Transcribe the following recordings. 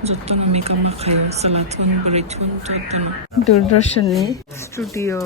Jottono makeup makhayo salathun baraithun jottono Doordarshan ni studio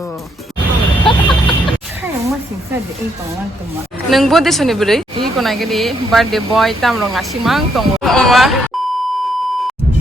Nang bonde sone brai I kona gadi birthday boy tamro ngasimang tongo mama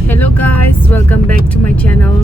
Hello guys, welcome back to my channel.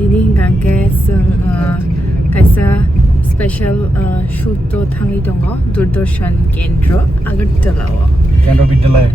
Dini hingangke kaisa special shoot to thangi dongo Doordarshan Kendra Agartala wo. Kendra Vidyalaya.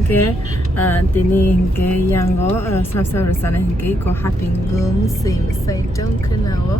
Okay, dini hingke yango sabsa rasana hingke ko hopping room same side don't kana wo.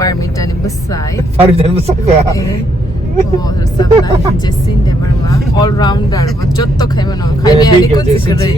Parmitan besai. Parmitan besai. Oh, sabla christinajdebbarma all rounder. Jotto khaimano khaime ani kunchi kare.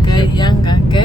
Okay, yang ke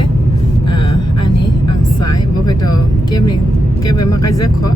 ani Angsai boketo kebe makai zakho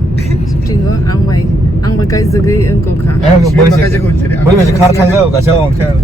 springo angbai kai zagi engko kha. Boleh masih khar thang jao kasih orang kan.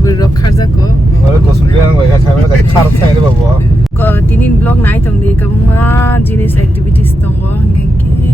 Boleh khar zakho. Boleh kau sendiri angbai kasih mana kasih khar thang ni bawa. Ko tinin blog naik tong di kamma jenis activities tongo ngengke.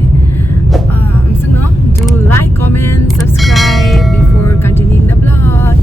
No? Do like, comment, subscribe before continuing the vlog.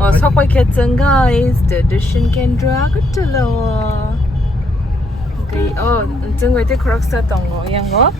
Oh, so quite kitchen guys. The Doordarshan Kendra Agartala. Okay. Oh, jeng wait the crocs ta tongo yango.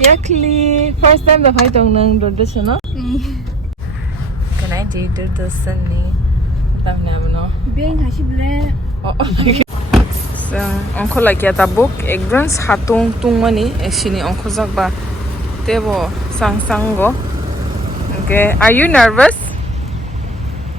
Yakli first time the fight tong nang Doordarshan no. Can I do Doordarshan ni? Tam na no. Beng hasible. Oh. Onko lagi ada book exams hatung tungmani sini onko zakba tebo sang go. Okay, are you nervous?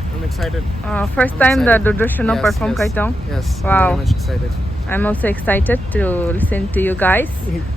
I'm excited. First time the Doordarshan perform kaitong. Yes. Wow. I'm very much excited. I'm also excited to listen to you guys.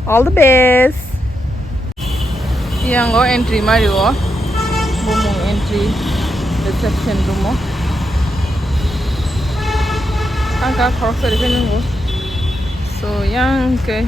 All the best. Yango entry mariwo. Bumung entry reception room. Angka koroksa di sini nunggu. So yang ke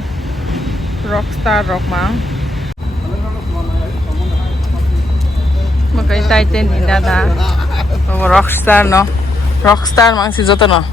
rockstar rock mang. Makai Titan indah dah. Rockstar no. Rockstar mang si joto no.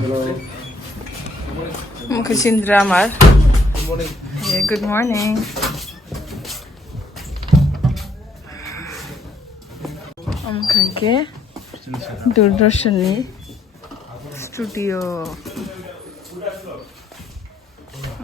Hello. Makai Cindra mar. Good morning. Yeah, good morning. Okay. Doordarshan ni studio.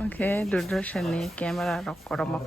Okay, Doordarshan ni camera rock koroma.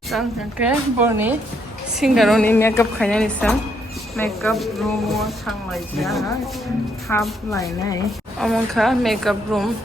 Sang okay, borni singaroni makeup khanya ni sang makeup room sang lai na half lai nai amongka makeup room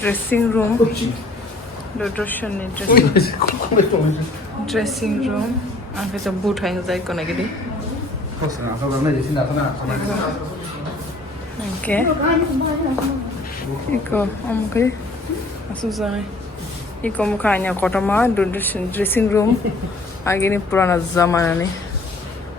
dressing room Doordarshan ni dressing room angke to boot hain jai kona gidi okay iko amke asusai iko mukhanya kotama Doordarshan dressing room agini purana zamana ni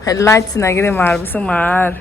headlights nagini mar bisang mar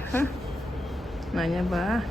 nanya ba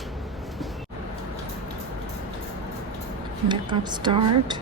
makeup start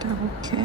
okay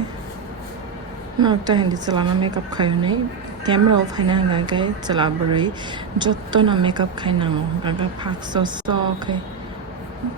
no ta hindi chalana makeup khayo nei camera off haina ga chala bari jotto na makeup khaina ga phak so okay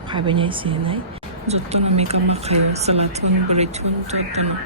phai bani se nai jottono makeup makhayo salathun baraithun jottono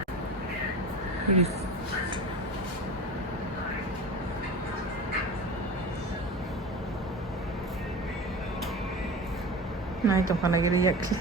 Nai to kana giri yakli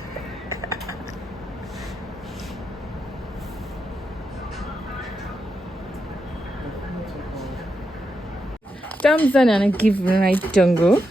Tamzana na give right tongo.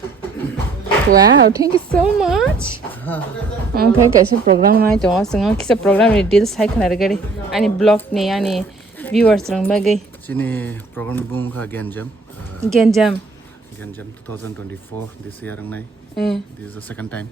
Wow, thank you so much. Okay, kaisa program nai tongo sanga kisa program ni deals hai khana gari ani blog ne ani viewers rang bagai Sini program bung ka Genjam 2024 this year nai. This is the second time.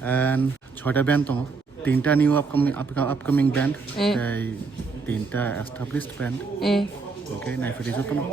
And chota band tongo tinta new upcoming band tinta established band. Okay, naifuri jo tongo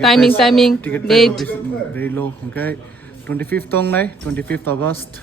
timing ticket date very low. Okay, 25th tong nai 25th August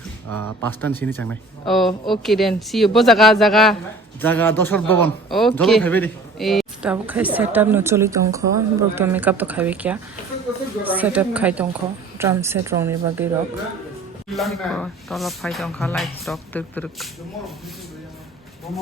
5tan sini chang nai Oh, okay then. See you. Bo jaga. jaga dosor bobon Okay. jolo phebedi Tab khai setup no choli tongkho brokto makeup to khabe kya setup khai tongkho drum set rong ni bagi rok tolo phai tongkha light tok tuk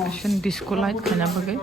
fashion disco light khana bagi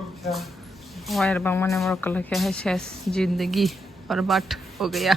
wire bang mane mor kala ke hai ses zindagi बर्बाद हो गया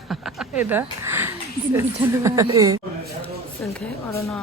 इधर संखे और ना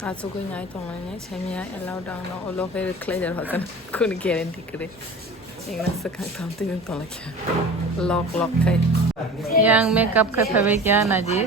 ताजो कोई नहीं तो मैंने छमिया अलाउ डाउन ना ओलो फिर क्लेजर होकर कौन गारंटी करे एक ना सका काम तो यूं तो लगे लॉक है yang makeup kai phabe kya na ji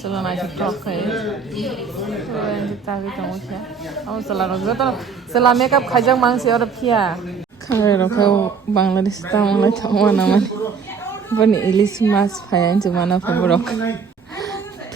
solo na ji talk kai so en ta gi tong kya au sala ro to sala makeup khajang mang se or phia khare ro khau bangladesh ta mang la thangwa na man bani ilis mas phayan jumana phaborok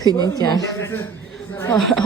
thine kya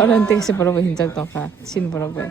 orang tek se paro hinjak to kha sin paro be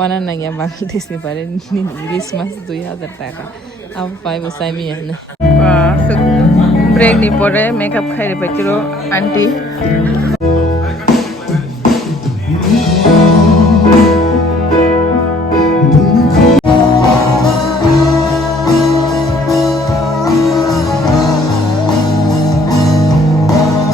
wana na ya bangladesh ni pare ni ilis mas 2000 taka ab pai bosai mi na break ni pore makeup khaire betiro aunty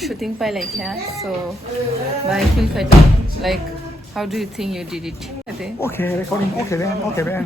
shooting by like yeah so I feel kind of like how do you think you did it okay recording okay man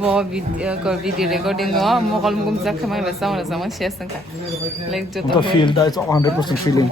bo video recording mo kal mugum zakha mang la sama share sang like the feel that is 100% feeling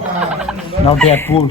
now Deadpool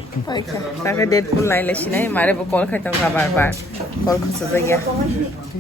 okay Deadpool lai la sinai mare bo call khai tong bar call khosa jaya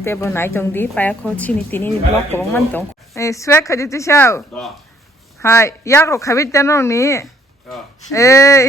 te bo nai tong di pa kho chini tini block ko man tong swag khadi tu shao Hi, yakro khabit tano ni. Hey.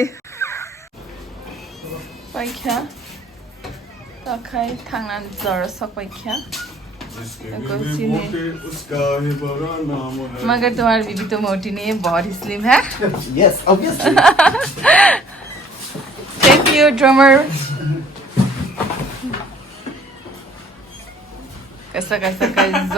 Paikha. Ta khai thangnan zar sak paikha. Ko sine. Magar tumhar bibi to moti nahi hai, bahut slim hai. yes obviously Thank you drummer. Kaisa kai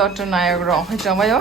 zoto na yagro. Chamayo.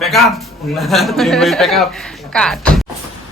back up Cut.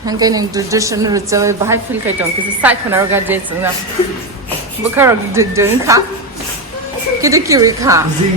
Hanggang in Doordarshan rwchapkha bahai feel kai tong kisi sai khana ga je chungna. Bukhar ding kha. Kidi kiri kha. zing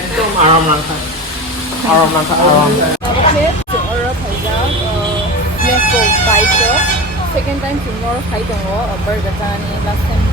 ekdom aram lang kha Okay, so order phaja Nephew fighter. Second time tomorrow fight on burger tani last time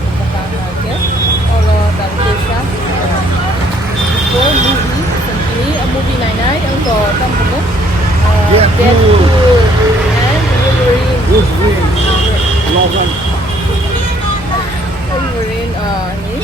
ke olo Doordarshan. So movie recently a movie night ang to tamu Deadpool and Wolverine ni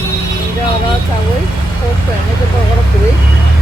inda ora tawai open ne to ora puri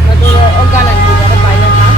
madu organan bukan paina tha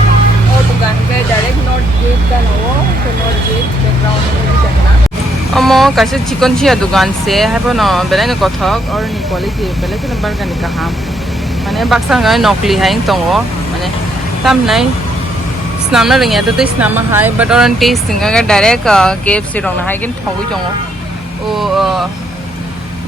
और दुकान पे direct not gate का ना वो तो not gate background में भी देखना अमो कैसे चिकन चिया दुकान से है पर ना बेले ने कथक और नी क्वालिटी बेले के नंबर का निकाह माने बाक्सा गाय नकली है तो माने तम नहीं स्नाम ना रंगे तो स्नाम हाई बट और टेस्ट सिंगा डायरेक्ट KFC रंग हाई किन ठोगी तो ओ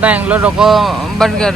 बेंगलोर को बर्गर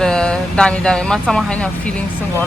दामी माचा मा हाई ना फीलिंग्स संगो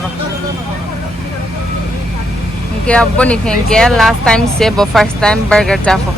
क्या बनी क्या लास्ट टाइम से वो फर्स्ट टाइम बर्गर चाफो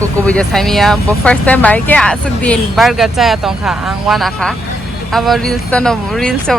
कुकु बुझे सामिया वो फर्स्ट टाइम भाई क्या आसुक दिन बर्गर चाया तो खा आंगवाना खा अब रील्स तो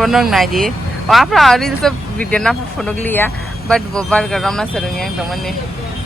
नंग नाजी आपरा रील्स वीडियो ना फोटो लिया बट वो बर्गर रमना सरुंगे तो मने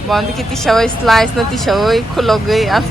बंद किती शव स्लाइस नती शव खुलो गई अब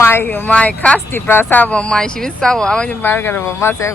माय खास्ती प्रासा वो माय शिविस सा वो अब बर्गर वो मसे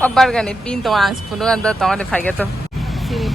अब बर्गर ने पिन तो आंस फोटो अंदर तो ने फाइगे तो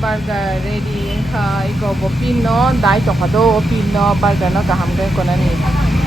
burger ready ka iko bo pino dai to khado pino burger no ka hamge konani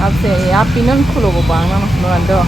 apse ya pinon khulo bo bang no no ando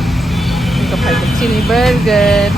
iko phai chili burger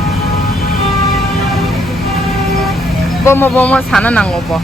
bomo sana nango bo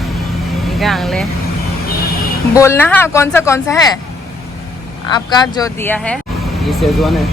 gang le बोलना है कौन सा है आपका जो दिया है ये शेजवान है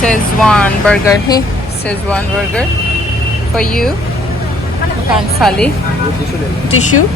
Schezwan burger he Schezwan burger for you Kansali. Tissue.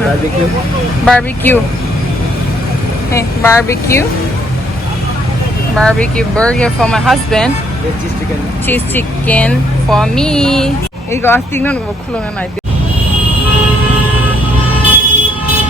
Barbecue. Barbecue. Hey, barbecue. Barbecue burger for my husband. Cheese chicken. Cheese chicken for me. Igo asting no go khulong na ite.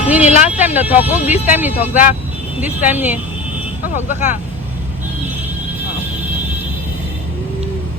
Ni last time na talk, this time ni talk da. This time ni. Ko talk da ka.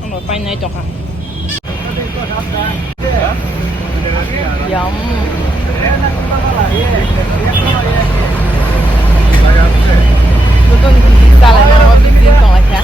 Ano pa nai talk ka. Yum. Betul bisa lah kalau bikin tolak ya.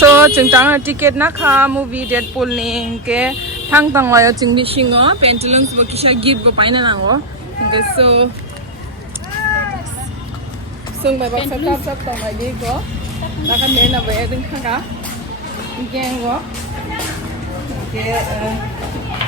So chungtang ticket na kha movie Deadpool ni ke thang tang layo chungbi singo pantaloons bo kisha gift bo paina nango ke so sung bai ba sap tang lai di go na kan me na ba edin kha geng go ke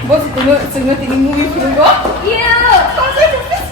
bos kuno sungo tini movie kuno go yeah kasa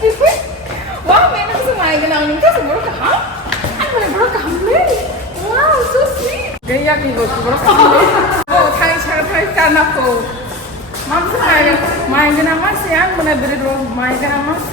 this wow man aku semai genang ni kasa bro ka aku nak bro ka wow so sweet gaya ki go bro ka oh thai char thai kana ko mam semai mai genang mas yang mana beri bro mai genang mas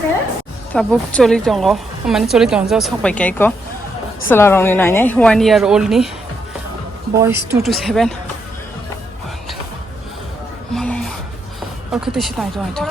tabuk choli tongo mane choli tongjo sabai kai ko salarong ni nai 1 year old ni boys 2 to 7 और कितने शिताई तो आए थे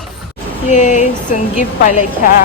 ये संगीत पाले क्या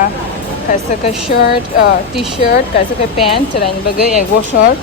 कैसे का शर्ट टी-शर्ट कैसे का पैंट चलाने बगैर एक वो शर्ट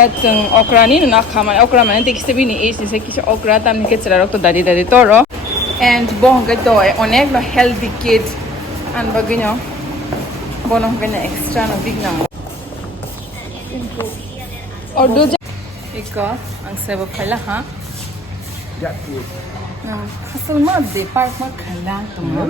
बट ओकरा नहीं ना खामा ओकरा मैंने देखी से भी नहीं ऐसे जैसे कि ओकरा तब निकल चला रख तो दादी दादी तो रो एंड बहुत गए तो है उन्हें लो healthy kids and बगैर ना बोलो बगैर ना extra ना big ना और दो एक अंगसे वो खाला हाँ Hasil mah de park mah khalang tuma.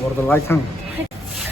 More the light hang.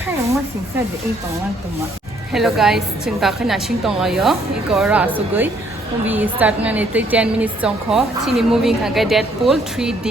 Kaya mah singsa de ei tong tuma. Hello guys, chingta khana sing tong ayo. Iko ra su goi. Movie start ngane 10 minutes tong kho. Chini movie khanga Deadpool 3D.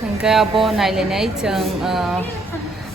Khanga abo naile nai chang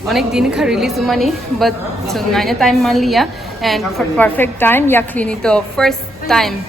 onek din kha release umani but chang naine time man liya and for perfect time ya clinic to first time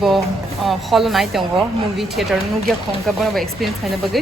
bo hollow night tongo movie theater nu gya khong ka bona experience khaina bagi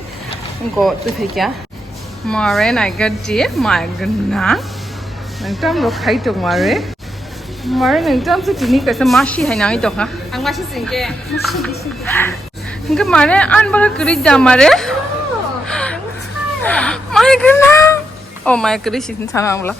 unko tu phekya mare na gadji my gna nangtam ro khai to mare nangtam su tini ka sa mashi haina ngai to ha ang mashi singke ngka mare an bara kri da mare my gna oh my kri sin chana amla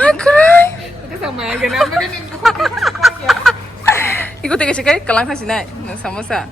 my kri ka sa my gna ba ni 이거 되게 색깔 깔랑하시네. 사모사.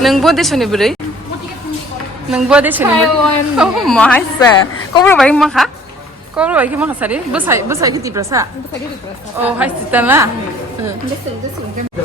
능보데 셔니 브레. 능보데 셔니. 오 마이세. 거브로 바이 마카. 거브로 바이 마카 사리. 부사이 그 디브라사. 오 하이스탄라.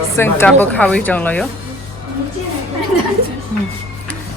생타보 카위 정로요.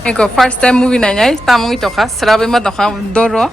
이거 first time movie 나냐? 타몽이 토카. 스라베마 토카 도로.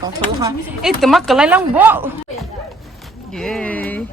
통통하. 이 뜨막 깔랑랑 뭐. 예.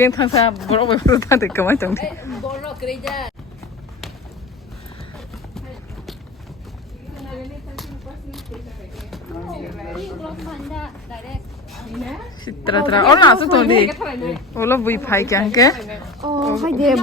Biên thang xa bố bố bố thang thì cầm ai chẳng thế Tra tra, oh na, suto di. Olo bui phai kyang ke? Oh, hai de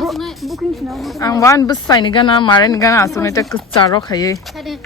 booking na. Ang wan bus sai ni gana mare ni gana asu ni ta charo khaye. Thane.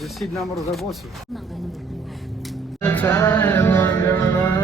The seat number of the boss.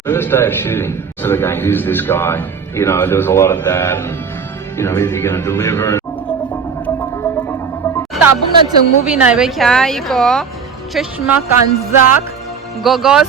First day of shooting, sort of going, who's this guy? You know, there was a lot of that, and you know, is he going to deliver? Tabunga chung movie nai ba kya iko chashma kanzak gogos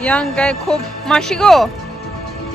yang guy khub mashigo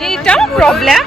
ita problem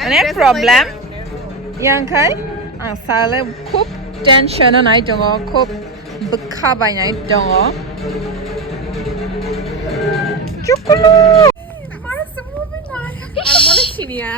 ane problem yang kai ang sale khub tension nai jongo khub bkha bai nai jongo chukulu mas movie nai ang bole chinia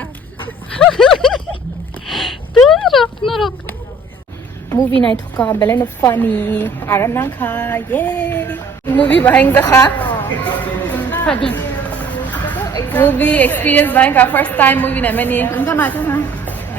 norok movie night hoka belen funny aram nang kha yay movie bahing da kha Funny. movie experience bahing ka first time movie na mani Enggak macam mana.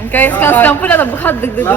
okay Kastam pula tak buhat deg deg.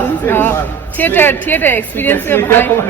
theater experience ya bahing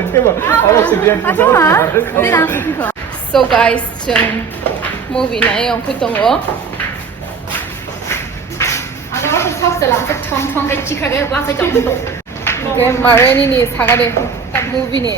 Macam mana? Dia dah aku. so guys chung movie na yung kutongo 턱스랑 텅텅 치카게 와서 정도. Okay, Marani ni sagade movie ni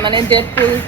mane Deadpool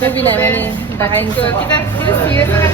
movie na mane dakai ni. Kita serious kan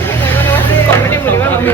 comedy movie ba movie.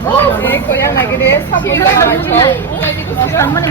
Okay, koya lagi deh sabun salai chho. Sama nih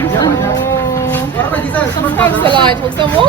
bisa. Sabun salai chho samo.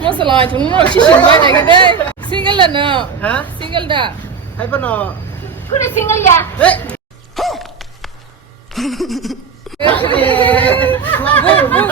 Mo salai chho no shishin bai lagi deh. Single lah na. Hah? Single dah. Hai pano. Kau dah single ya?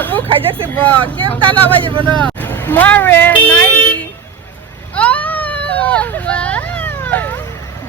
Bu khajak se bo kem tala ba je bono mare naiji Oh, wow.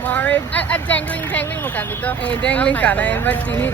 mare Dangling mo kan dito. dangling kana ba tini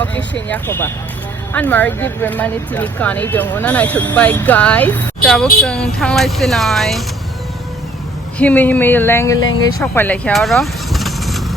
occasion ya ko ba an mare jib be mani tini kani jong ona na should buy guys tabuk sung thanglai sinai hime lenge shokwai la khya ro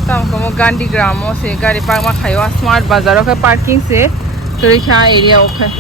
tam ko gandhi gramo se gari park ma khayo smart bazar ka parking se Tripura area okay.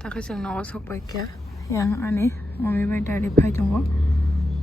Takay siyang nakasakbay kaya. Yang ani, mami ba daddy pay jongo.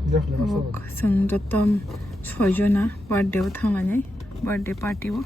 Buk siyang jotom chojo na birthday ba thangla niya. Birthday party ba.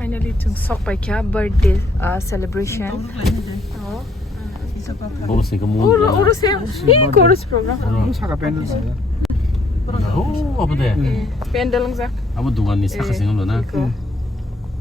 Finally siyang sakbay kaya birthday celebration. 먹었으니까 뭐. 오르세요. 이 코러스 program. 사과 밴드 있어요. 오, 아버데. Pendel lang sa. 아버 누가니 사카 생각로나.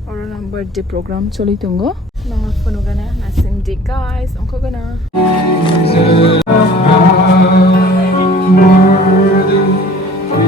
Orang na birthday program choli tunggu. Nama phone gana na sindi guys. Angko gana.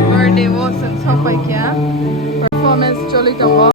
Birthday was sampai kya. Performance choli tunggu.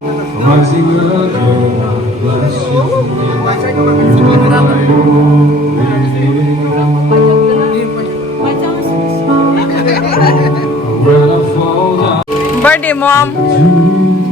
Birthday mom.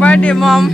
Birthday mom.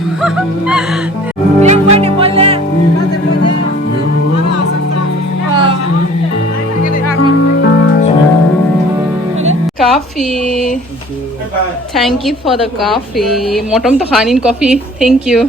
Yang birthday boleh. Coffee. Thank you for the coffee. Motom to khanin coffee. Thank you.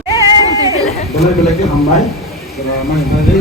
Boleh ke hambai? Ramai hari.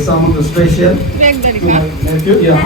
Sama tu special. Nephew ya.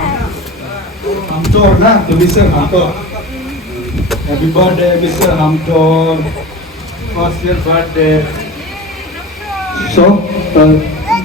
Hamtor na, tu bisa hamtor. Happy birthday, Mr. Hamtor. First year birthday. So,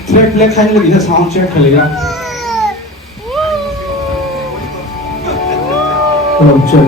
track खाने लगी है sound check करेगा. Oh, check.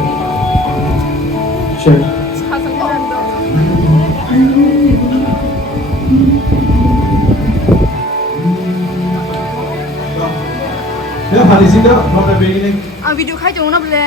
Yeah, Harisita from the beginning. Video khai jong na bole.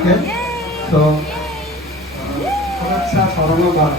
Okay. So, अच्छा छोड़ना बात.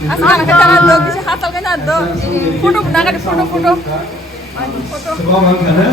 Asal kita nak dog, kita hasil kita dog. Foto, nak ada foto. Sebab mana kan?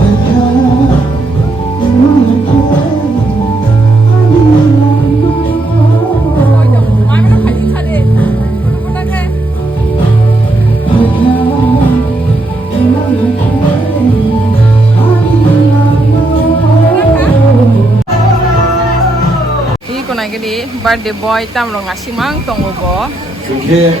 Birthday boy tam lo ngasi mang tongo bo. Okay.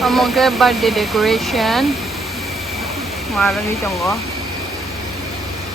Among ke birthday decoration. Marami tongo.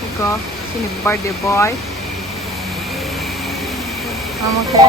Iko sini birthday boy. Among ke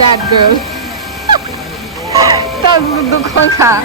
sad girl. Tak dukang ka.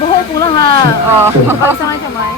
Boho pula ha. Oh. Samai.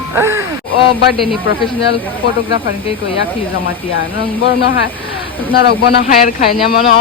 Oh birthday ni professional photographer ke ko yakhi jamatia. Nang borno ha. Narok bona hire khanya mano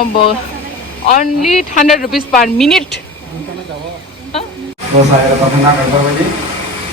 only 100 rupees per minute. So saya dapat mengajar tadi.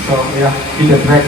So ya, kita break.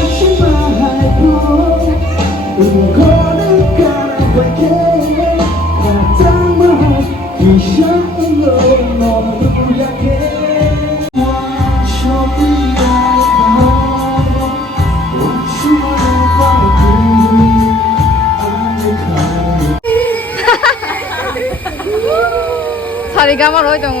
Sorry, kamu loh dong.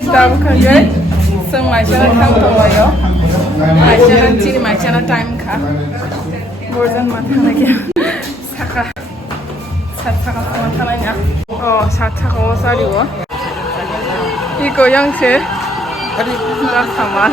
Stop, जों माइचाना थांथ'बायो माइचाना दिनै माइचाना टाइमखा बरजन माथाना गैया साखा सात साखा माथानाया अ सात साखायाव जारियो इखौ यांसे जाखामा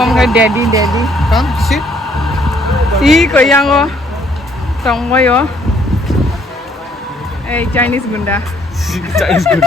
ओमफ्राय daddy Come, sit. इखौ यांgo दंबायो ए Chinese gunda Chinese good.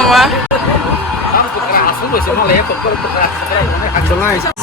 Oma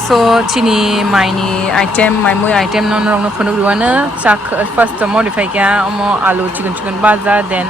so chini maini item mai moi item non rong no phonu ruana chak first modify kya omo alu chicken baza then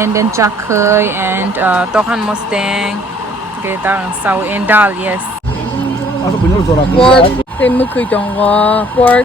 and then chakhai and tohan mustang okay tang sau and dal yes pork temukui dongwa pork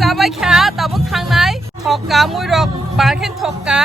sabai kha tabuk thangnai thokka moi rok barkhen thokka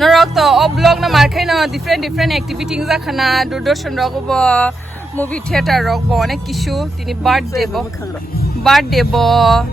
Norok to oblog na markai na different activity za khana Doordarshan rok bo movie theater rok bo onek kishu tini birthday bo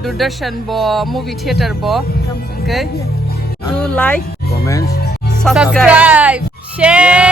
Doordarshan bo movie theater bo okay do like Comments. subscribe share